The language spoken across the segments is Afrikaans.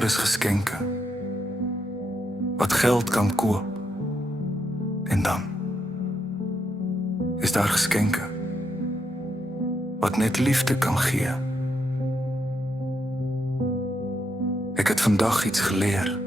Daar is geskenke wat geld kan koop. En dan is daar geskenke wat net liefde kan gee. Ek het vandag iets geleer.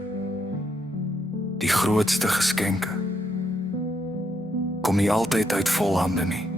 Die grootste geskenke kom nie altyd uit vol hande nie.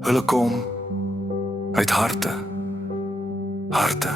Hulle kom uit harte. Harte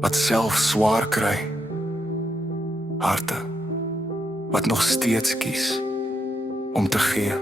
wat self swaar kry. Harte wat nog steeds kies om te gee.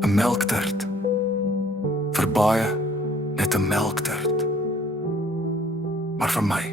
'n Melktert vir baie net 'n melktert. Maar vir my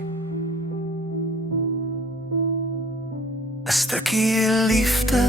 'n stukkie liefde,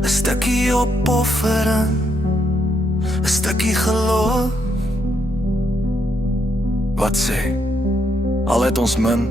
'n stukkie opoffering, 'n stukkie geloof. Wat sê? Al het ons min,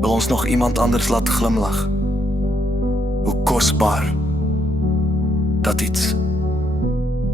wil ons nog iemand anders laat glimlag. Hoe kosbaar dat iets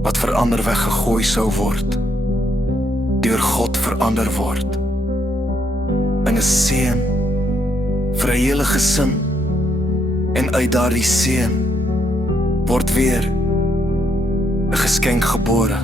wat vir ander weggegooi sou word, deur God verander word in 'n seën vir 'n hele gesin. En uit daardie seën word weer 'n geskenk gebore.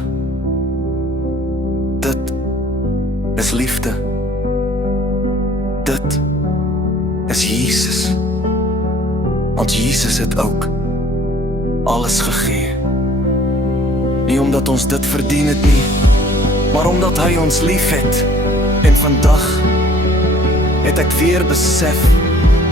Dit is liefde. Dit is Jesus. Want Jesus het ook alles gegee. Nie omdat ons dit verdien het nie, maar omdat hy ons lief het. En vandag het ek weer besef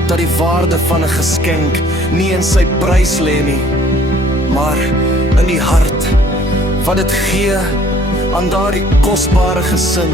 dat die waarde van 'n geskenk nie in sy prys lê nie, maar in die hart wat dit gee aan daardie kosbare gesin.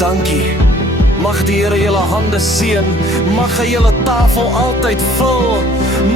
Dankie. Mag die Here julle hande seën, mag hy julle tafel altyd vul,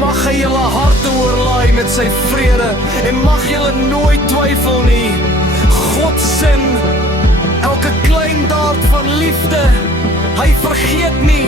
mag hy julle harte oorlaai met sy vrede, en mag julle nooit twyfel nie. God sin elke klein daad van liefde, hy vergeet nie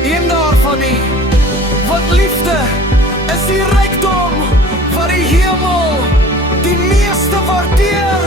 een daarvan nie. Want liefde is die rykdom van die hemel, die meeste waardeer.